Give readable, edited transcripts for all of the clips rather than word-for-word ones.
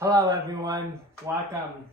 Hello everyone, welcome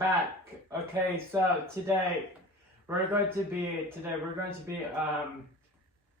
back. Okay, so today we're going to be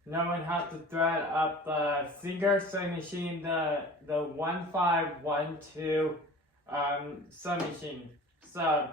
knowing how to thread up the Singer sewing machine, the 1512 sewing machine. So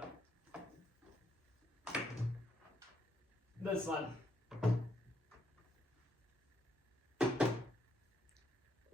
this one.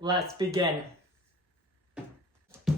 Let's begin.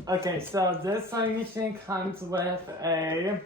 Okay, so this sewing machine comes with a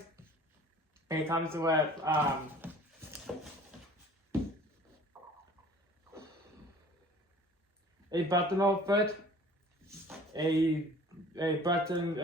buttonhole foot, a button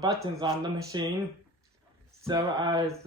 buttons on the machine, so as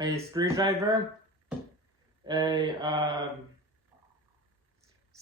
a screwdriver,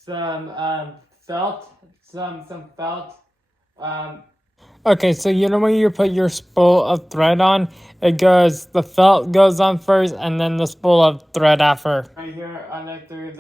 some felt. Okay, so you know when you put your spool of thread on, the felt goes on first, and then the spool of thread after. Right here, on the through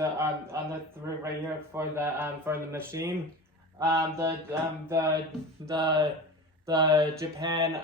right here for the machine, the Japan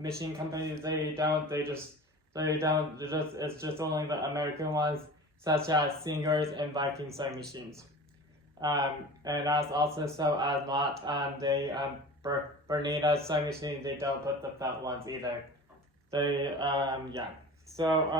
machine companies it's just only the American ones, such as Singers and Viking sewing machines. And that's also so as not Bernina sewing machine, they don't put the felt ones either. They yeah. So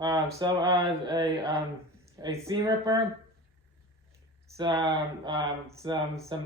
as a seam ripper, some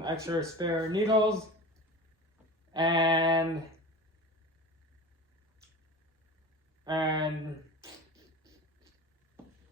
extra spare needles, and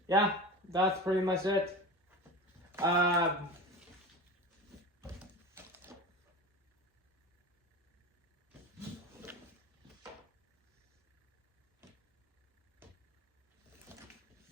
yeah, that's pretty much it.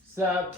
So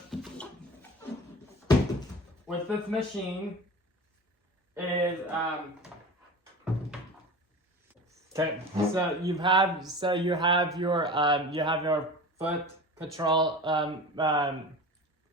with this machine is okay. So you have your foot control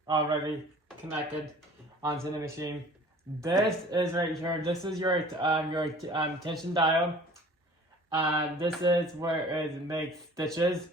already connected onto the machine. This is right here. This is your tension dial. This is where it makes stitches.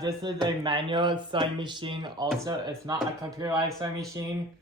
This is a manual sewing machine. Also, it's not a computerized sewing machine.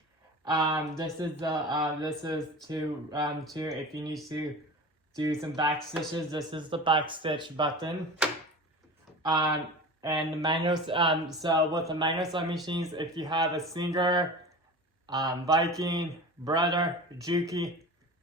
This is to if you need to do some back stitches. This is the back stitch button. And the manuals. So with the manual sewing machines, if you have a Singer, Viking, Brother, Juki,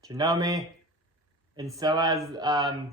Janome, and so as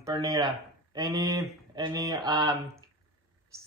Bernina, any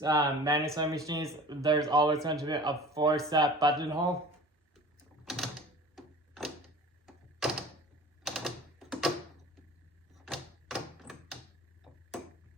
manual sewing machines, there's always going to be a 4-step buttonhole.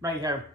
Right here.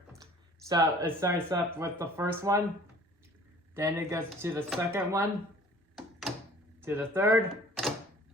So it starts up with the first one, then it goes to the second one, to the third,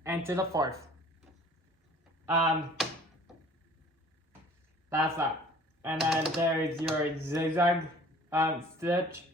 and to the fourth. That's that. And then there's your zigzag stitch.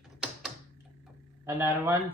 Another one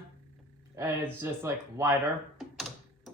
is just like wider.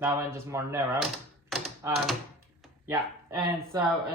That one just more narrow. Yeah, and so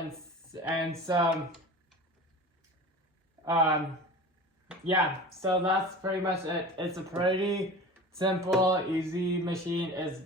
yeah, so that's pretty much it. It's a pretty simple, easy machine. It's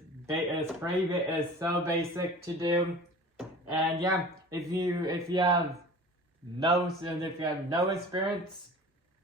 so basic to do, and yeah, if you have no experience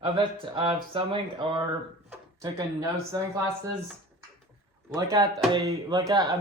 of sewing or taken no sewing classes, look at a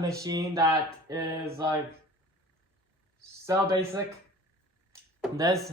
machine that is like so basic. This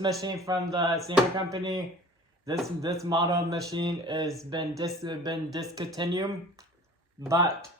machine from the Singer company, this model machine has been discontinued, but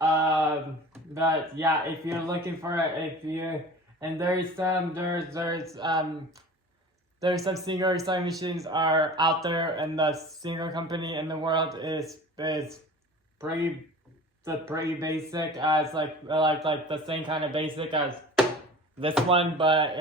yeah, if you're looking for it, there's some Singer sewing machines are out there, and the Singer company in the world is pretty basic, as like the same kind of basic as this one, but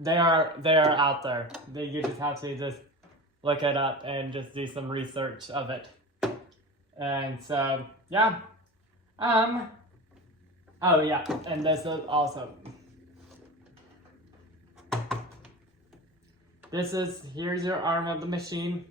they are out there. You just have to just look it up and just do some research of it. And so, yeah. Oh yeah, and this is also, here's your arm of the machine.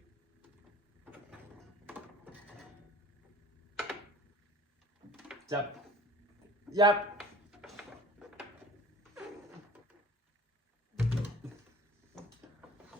Yep. Yep.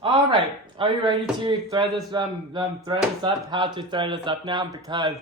All right. Are you ready to thread this up? How to thread this up now? Because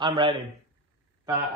I'm ready. But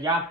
yeah.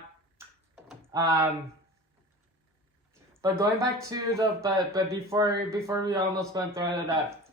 But going back to the but before we almost went thread it up.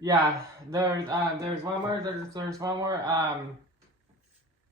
Yeah. There's one more. There's one more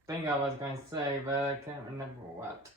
thing I was going to say, but I can't remember what.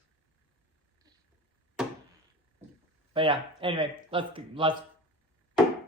But yeah, anyway, let's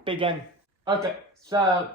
begin. Okay, so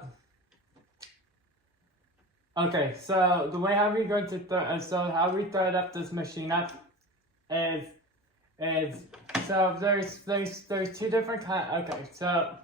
the way how we going to how we thread up this machine up is so there's two different kind. Okay, so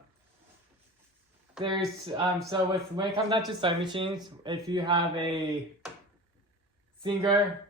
there's so when it comes down to sewing machines, if you have a Singer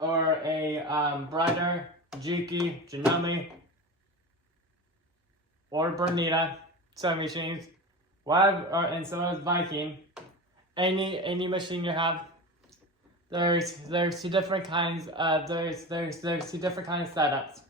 or a Brother, Juki, Janome, or Bernina sewing machines, and so is Viking. Any machine you have, there's two different kinds. There's two different kinds of setups.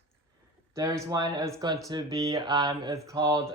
There's one is going to be it's called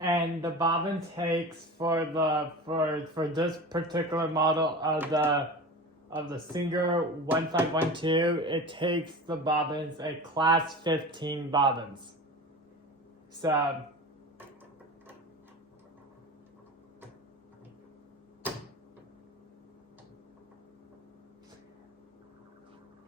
and the bobbin takes for this particular model of the Singer 1512. It takes the bobbins a class 15 bobbins. So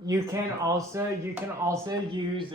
you can also use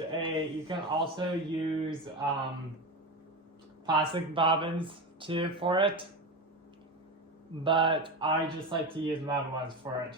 plastic bobbins too for it, but I just like to use metal ones for it.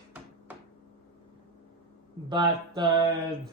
But the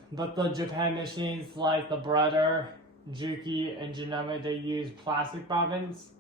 Japan machines like the Brother, Juki, and Janome, they use plastic bobbins.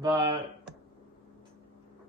But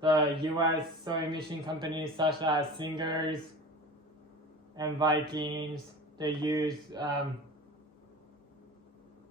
the US sewing machine companies such as Singers and Vikings, they use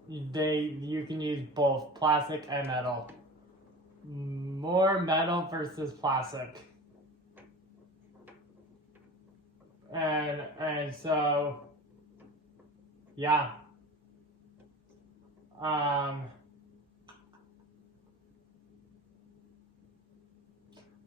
you can use both plastic and metal. More metal versus plastic. And so yeah.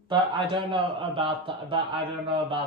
But I don't know about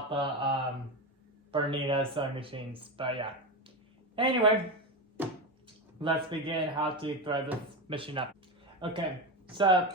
the Bernina sewing machines. But yeah. Anyway, let's begin how to thread this machine up. Okay, so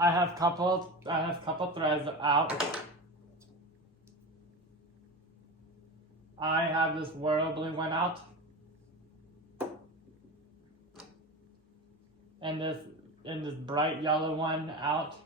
I have couple threads out. I have this royal blue one out, and this bright yellow one out,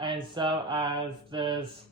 and so as this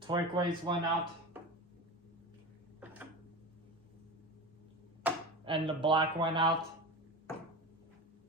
turquoise one out, and the black one out,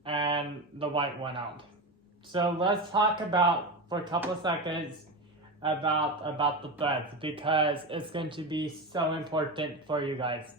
and the white one out. So let's talk about for a couple of seconds about the threads, because it's going to be so important for you guys.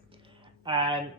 And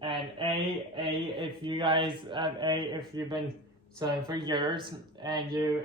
if you guys if you've been sewing for years and you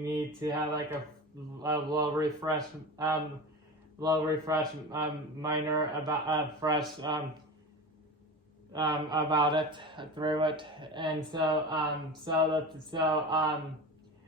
need to have like a little refresh minor about fresh about it through it, and so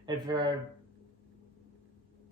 if you're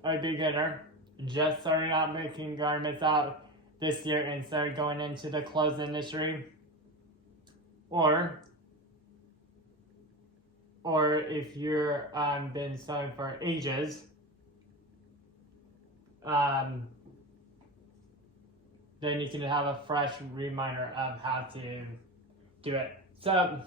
a beginner just starting out making garments out this year and started going into the clothes industry, or if you're been sewing for ages, then you can have a fresh reminder of how to do it. So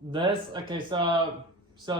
this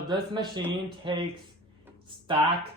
this machine takes stacks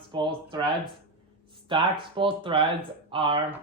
spool threads. Stack spool threads are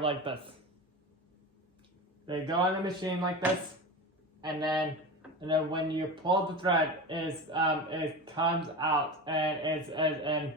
like this. They go on the machine like this, and then when you pull the thread, it comes out, and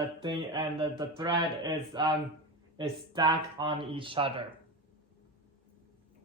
the thread is stacked on each other.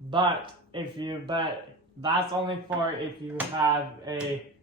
But that's only for if you have a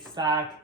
stack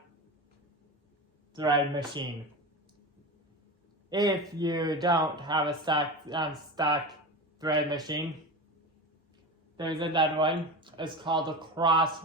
thread machine. If you don't have a stacked thread machine, there's another one. It's called a cross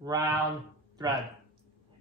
round thread.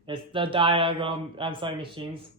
It's the diagonal sewing machines.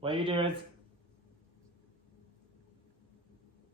What you do is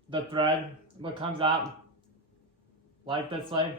the thread what comes out like this way,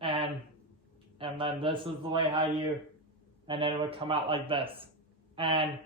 and then this is the way how you, and then it would come out like this, and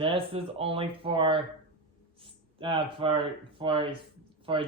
this is only for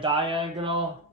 diagonal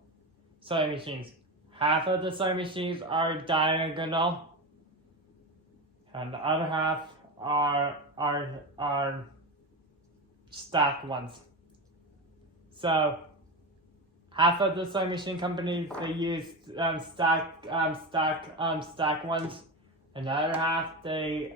sewing machines. Half of the sewing machines are diagonal, and the other half are stacked ones. So half of the sewing machine companies, they use stack ones, and the other half they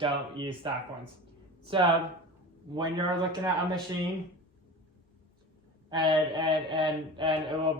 don't use stack ones. So when you're looking at a machine, and it will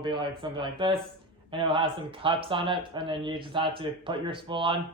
be like something like this, and it will have some cups on it, and then you just have to put your spool on,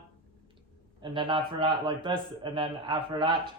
and then after that like this, and then after that,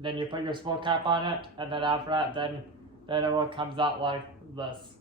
then you put your spool cap on it, and then after that, then it will comes out like this,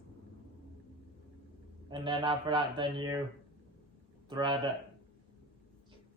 and then after that, then you thread it.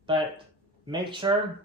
But make sure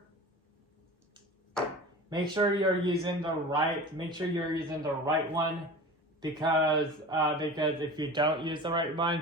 you're using the right one, because if you don't use the right one,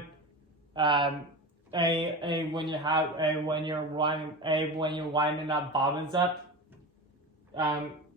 when you're winding up bobbins up,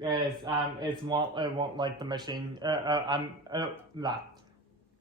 it won't like the machine.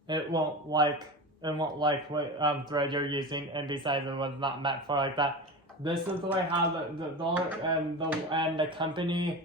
It won't like what thread you're using, and besides, it was not meant for like that. This is the way how the companies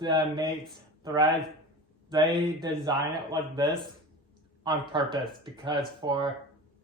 that makes threads, they design it like this on purpose, because for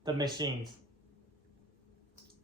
the machines,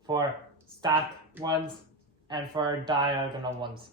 for stack ones and for diagonal ones.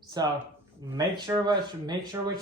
So make sure which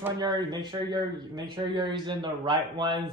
one you're using the right ones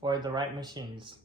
for the right machines.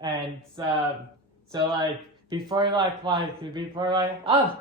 And so like before oh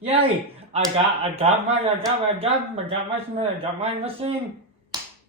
yay, I got my machine,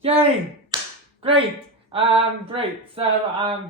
yay, great. Great. So,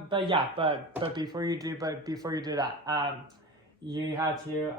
but before you do that, you have to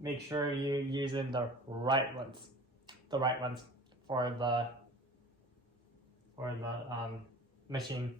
make sure you're using the right ones for the machine.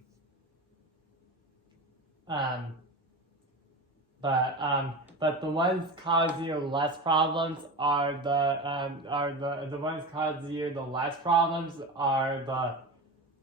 But the ones cause you less problems are the ones cause you the less problems are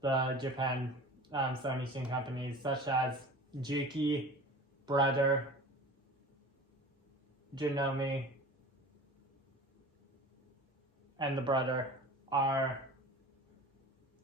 the Japan sewing machine companies, such as Juki, Brother, Janome, and the Brother are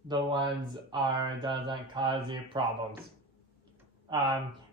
the ones doesn't cause you problems.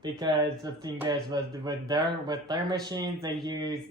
Because the thing is with their machines, they use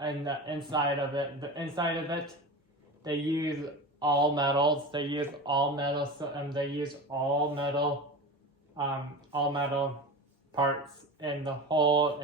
the inside of it, they use all metals. They use all metal, and they use all metal parts in the whole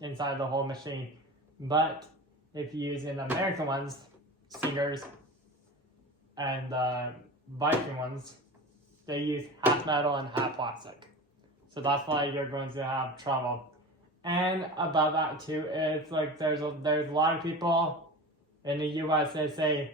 inside the whole machine. But if you use in American ones, Stingers and Viking ones, they use half metal and half plastic. So that's why you're going to have trouble. And about that too, it's like there's a lot of people in the US that say,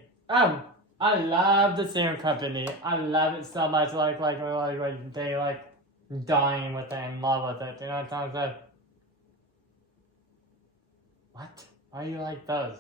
I love the Singer Company. I love it so much. Like they dying with it, in love with it. You know what I'm saying? What? Why are you like those?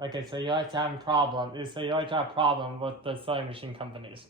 Okay, so you like to have problems. So you like to have problem with the sewing machine companies.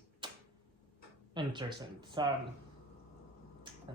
Interesting. So,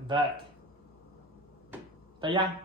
but yeah.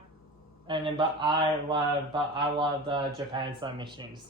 And then, but I love the Japan sewing machines.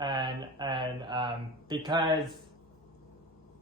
And because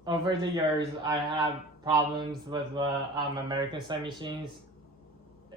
over the years I have problems with American sewing machines,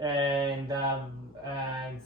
and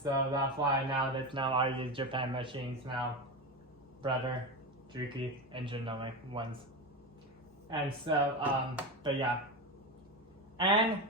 so that's why now I use Japan machines now, brother, Juki, and Janome ones, and so but yeah, and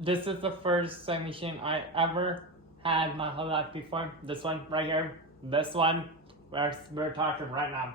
this is the first sewing machine I ever had my whole life before. This one right here, this one, we're talking right now.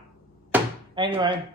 Anyway,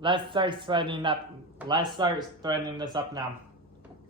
let's start threading up. Let's start threading this up now.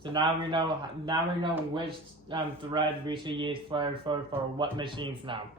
So now we know which thread we should use for what machines now.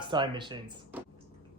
Sewing machines.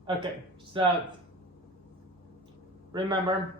Okay, so remember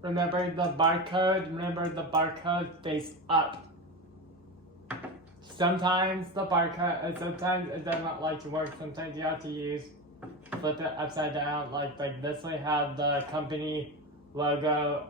the barcode. Remember the barcode face up. Sometimes the barcode, sometimes it does not like to work. Sometimes you have to flip it upside down, like this. We have the company logo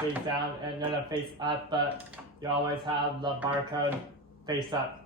face down and then a face up, but you always have the barcode face up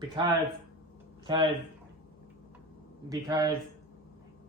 because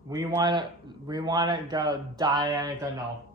we want to go diagonal.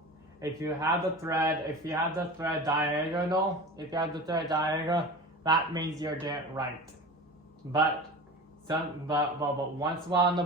If you have the thread diagonal, that means you're doing it right. But once in a while in the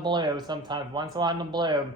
blue,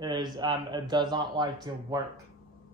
is it does not like to work,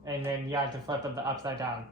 and then you have to flip it upside down.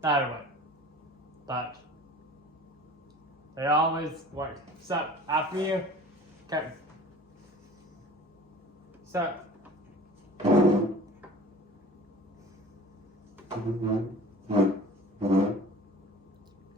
That way, but they always work. So after you, okay. So.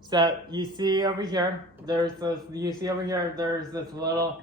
So you see over here, there's this little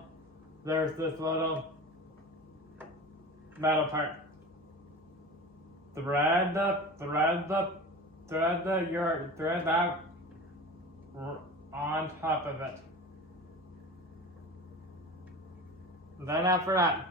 metal part. Thread that on top of it. Then after that,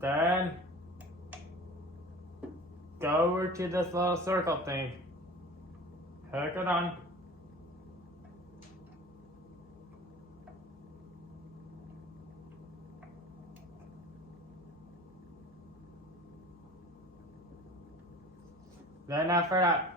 then go over to this little circle thing, hook it on. Then after that,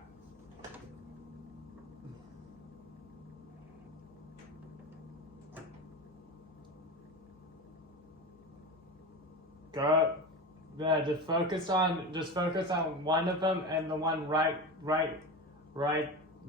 just focus on one of them and the one right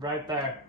there.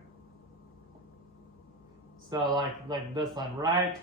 So like this one, right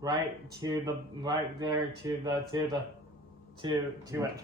there to it.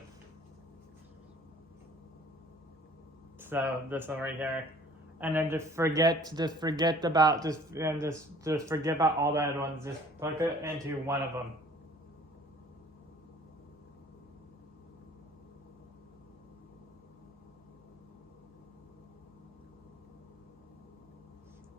So this one right here, and then just forget about all the other ones. Just plug it into one of them.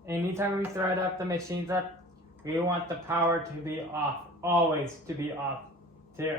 Anytime we start up the machines up, we want the power to be off, always to be off, too.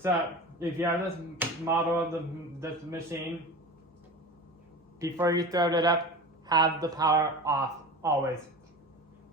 So if you have this model of this machine, before you throw it up, have the power off, always.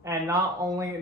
And not only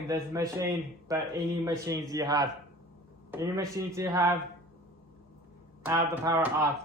this machine, but any machines you have. Have the power off.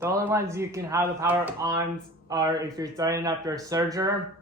The only ones you can have the power on are if you're starting up your serger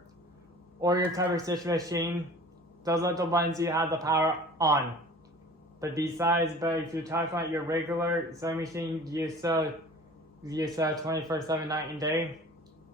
or your cover stitch machine. Those are the ones you have the power on. But if you're talking about your regular sewing machine, you sew 24/7 night and day,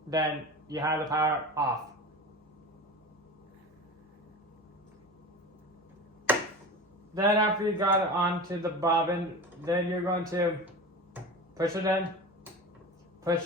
then you have the power off. Then after you got it onto the bobbin, then you're going to push it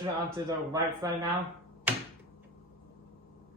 onto the right side now.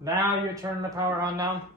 Now you turn the power on now.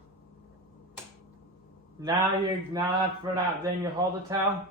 Now after that, then you hold the tail.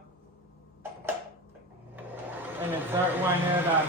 And then start winding it up.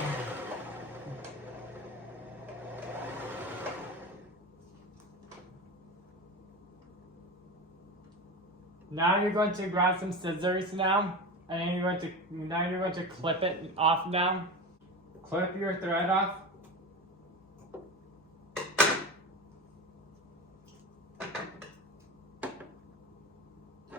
Now you're going to grab some scissors now, and then you're going to clip it off now. Clip your thread off.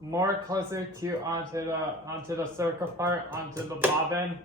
More closer to onto the circle part onto the bobbin,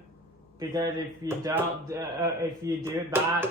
because if you don't if you do that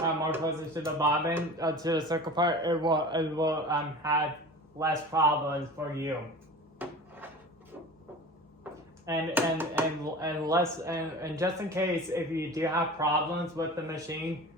more closer to the bobbin to the circle part, it will have less problems for you. And just in case if you do have problems with the machine,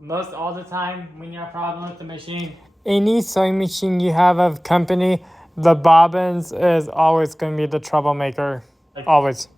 most all the time when you have problems with the machine, any sewing machine you have of company, the bobbins is always going to be the troublemaker. Always.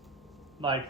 Like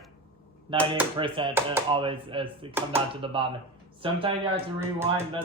98% it always is come down to the bobbin. Sometimes you have to rewind the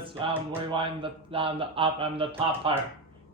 top part,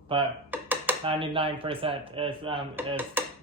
but 99% is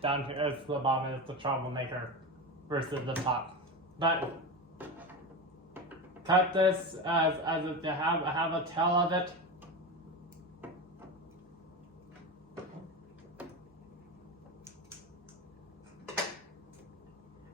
down here is the bobbin is the troublemaker versus the top. But cut this as if you have a tail of it.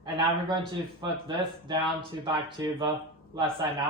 And now we're going to flip this down to back to the left side now.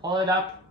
Pull it up.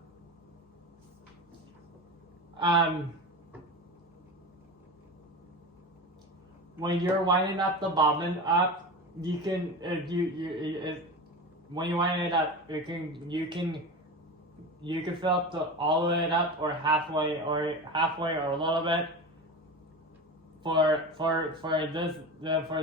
When you're winding up the bobbin up, you can when you wind it up, you can fill up all the way up or halfway or a little bit. For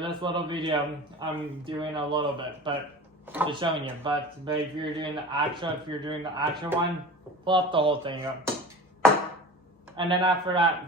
this little video, I'm doing a little bit, but just showing you. But if you're doing the actual one, pull up the whole thing up. And then after that,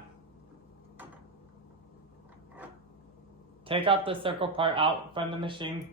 take out the circle part out from the machine.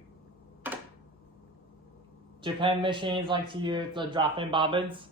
Japan machines like to use the drop-in bobbins,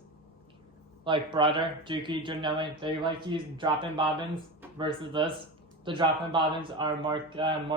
like Brother, Juki, Janelle. They like to use drop-in bobbins versus this. The drop-in bobbins are more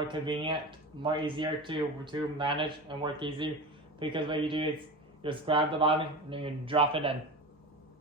convenient, more easier to manage and work easy, because what you do is just grab the bobbin and then you drop it in.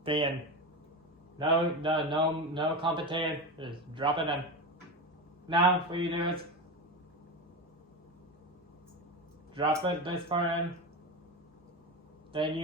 The end. No complicated. Just drop it in. Now what you do is drop it this far in. Then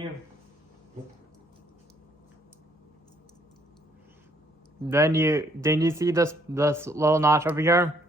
you see this little notch over here?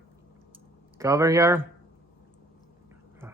Go over here.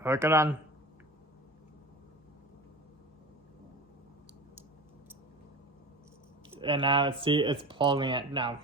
Hook it on. And now see it's pulling it now.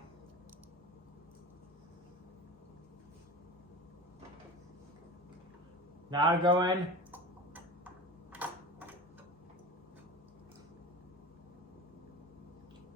Now go in.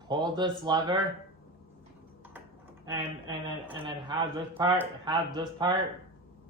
Pull this lever. And then have this part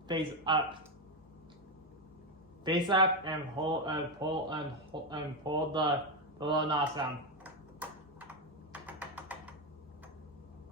face up. Face up and pull the little notch down.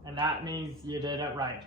And that means you did it right.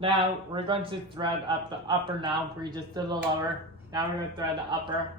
Now we're going to thread up the upper now. We just did the lower. Now we're going to thread the upper.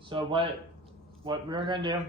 So what we're going to do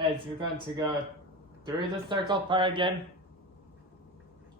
is we're going to go through the circle part again.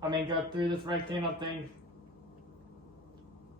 Go through this rectangle thing.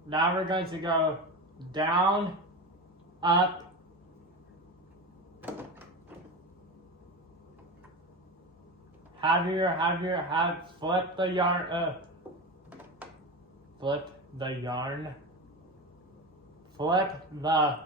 Now we're going to go down, up, flip the yarn, flip the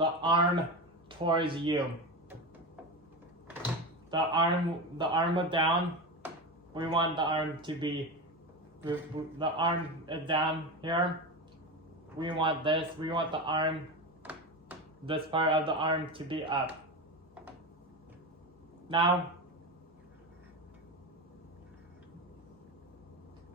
arm towards you. The arm down. We want the arm to be, the arm is down here. we want the arm, this part of the arm to be up. Now,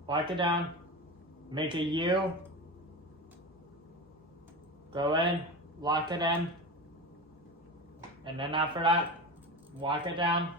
lock it down, make a U, go in, lock it in, and then after that, lock it down.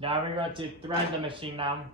Now we're going to thread the machine now.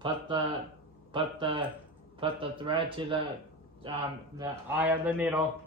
Put the thread to the eye of the needle,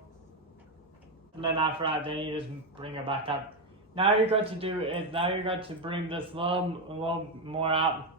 and then after that, then you just bring it back up. Now you're going to do is now you're going to bring this a little more out.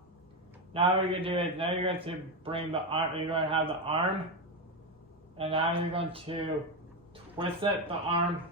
Now what you're gonna do is now you're going to bring the arm. You're going to have the arm, and now you're going to twist it, the arm.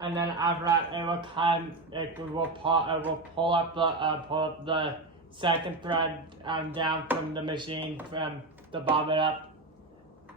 And then after that, it will pull up the second thread down from the machine, from the bobbin up,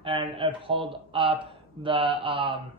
and it pulled up the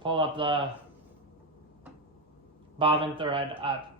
pull up the bobbin thread up.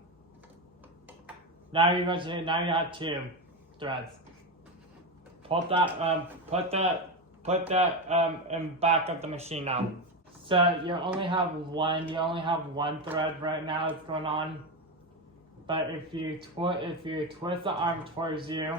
Now you have two threads. Put that in back of the machine now. So you only have one thread right now that's going on. But if you twist the arm towards you,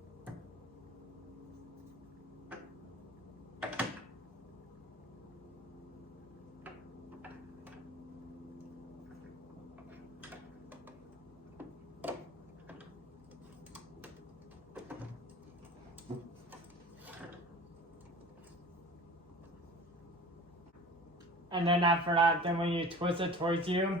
and then after that, then when you twist it towards you,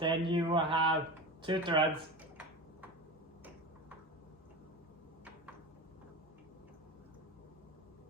then you will have two threads.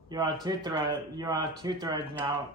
You have two threads now.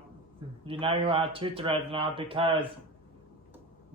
You have two threads now because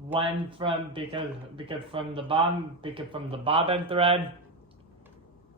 from the bobbin thread,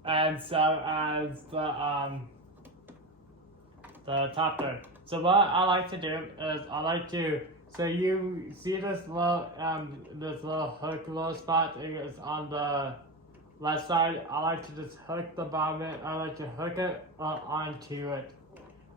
and so as the top thread. So what I like to do is so you see this little hook little spot is on the left side. I like to just hook the bobbin. I like to hook it onto it,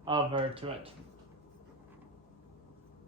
over to it.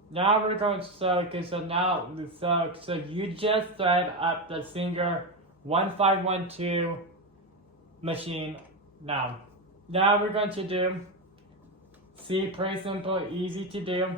Now we're going to so you just thread up the Singer 1512 machine now. Now we're going to do. See, pretty simple, easy to do.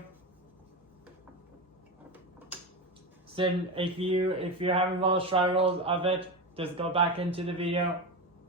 So if you're having little struggles of it, just go back into the video,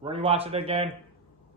rewatch it again,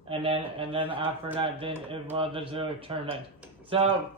and then after that, then it will just turn it. So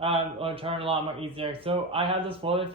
it'll turn a lot more easier. So I have this woven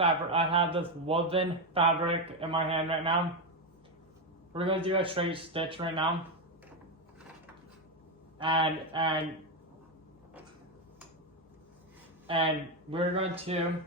fabric in my hand right now. We're gonna do a straight stitch right now, and we're going to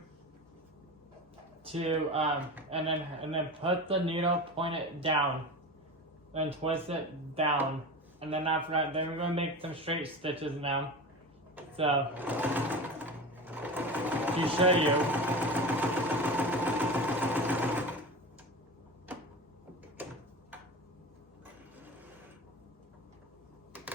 and then put the needle, point it down, and twist it down, and then after that, then we're going to make some straight stitches now. So to show you.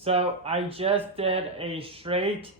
So I just did a straight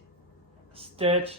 stitch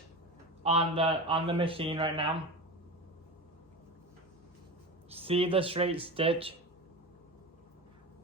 on the machine right now. See the straight stitch?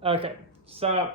Okay, so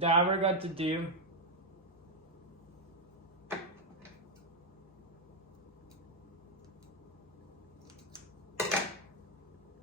now we're going to do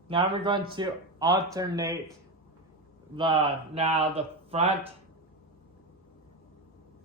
now we're going to alternate the front.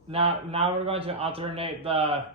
Now we're going to alternate the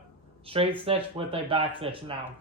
straight stitch with a back stitch now.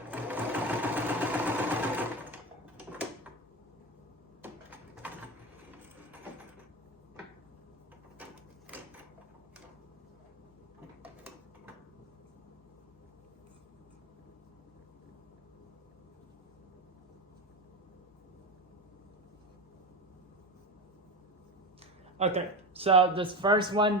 Okay, so this first one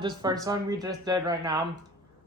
we just did right now.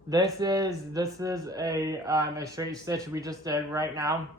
This is a straight stitch we just did right now,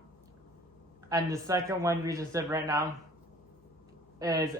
and the second one we just did right now is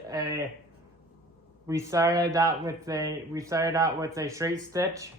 we started out with a straight stitch.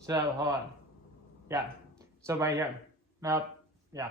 So hold on, yeah. So right here, nope, yeah.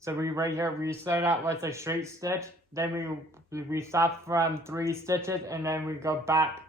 So right here we started out with a straight stitch. Then we stop from 3 stitches, and then we go back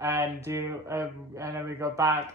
and do a back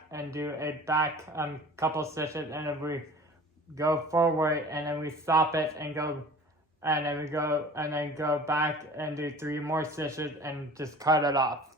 couple stitches, and then we go forward, and then we stop it and go, and then go back and do 3 more stitches and just cut it off.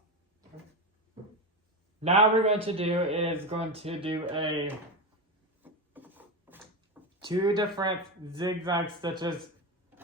Now we're going to do a 2 different zigzag stitches.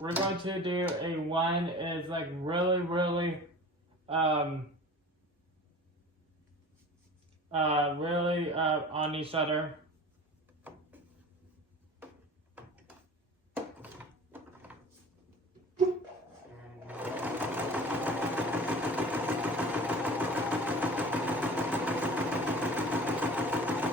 We're going to do a one is like really on each other.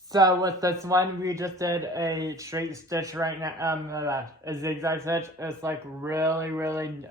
So with this one, we just did a straight stitch right now, a zigzag stitch. It's like really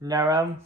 narrow.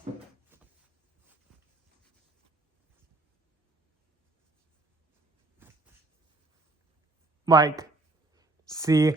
Like, see.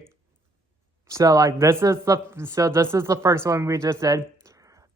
So like this is the first one we just did.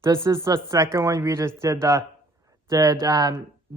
This is the second one we just did.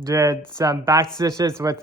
Did some back stitches with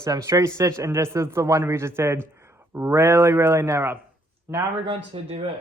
some straight stitch, and this is the one we just did really narrow. Now we're going to do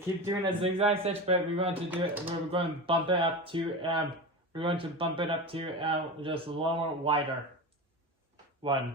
keep doing a zigzag stitch, but we're going to bump it up to just lower, wider one.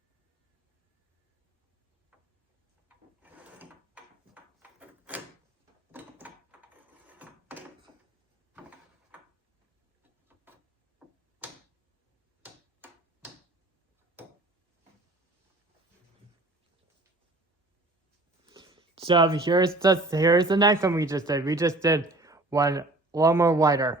So here's the next one we just did. We just did one a little more wider.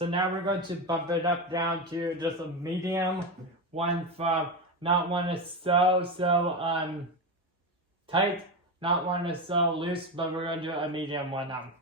So now we're going to bump it up down to just a medium one from, not one is so tight, not one is so loose, but we're going to do a medium one now.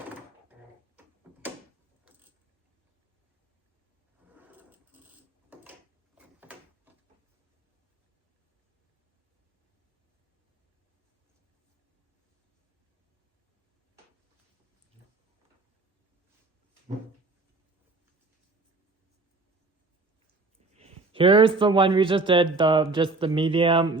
Here's the one we just did, just the medium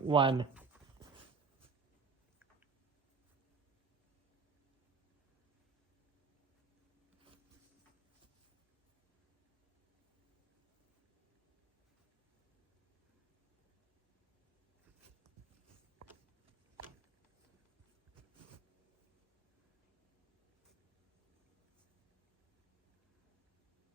one.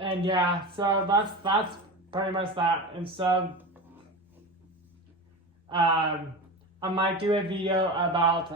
And yeah, so that's pretty much that. And so I might do a video about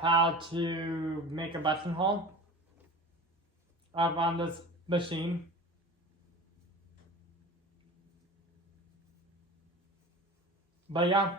how to make a buttonhole on this machine. But yeah,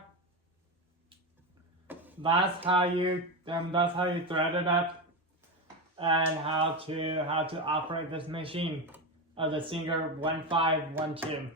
that's how you thread it up, and how to operate this machine, the Singer 1512.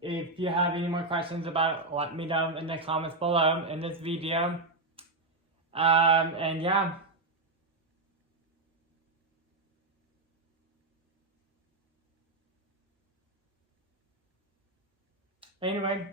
If you have any more questions about it, let me know in the comments below in this video. And yeah. Anyway,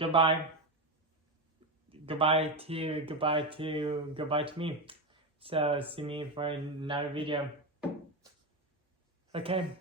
goodbye. Goodbye to me. So see me for another video. Okay.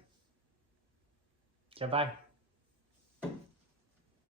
Goodbye.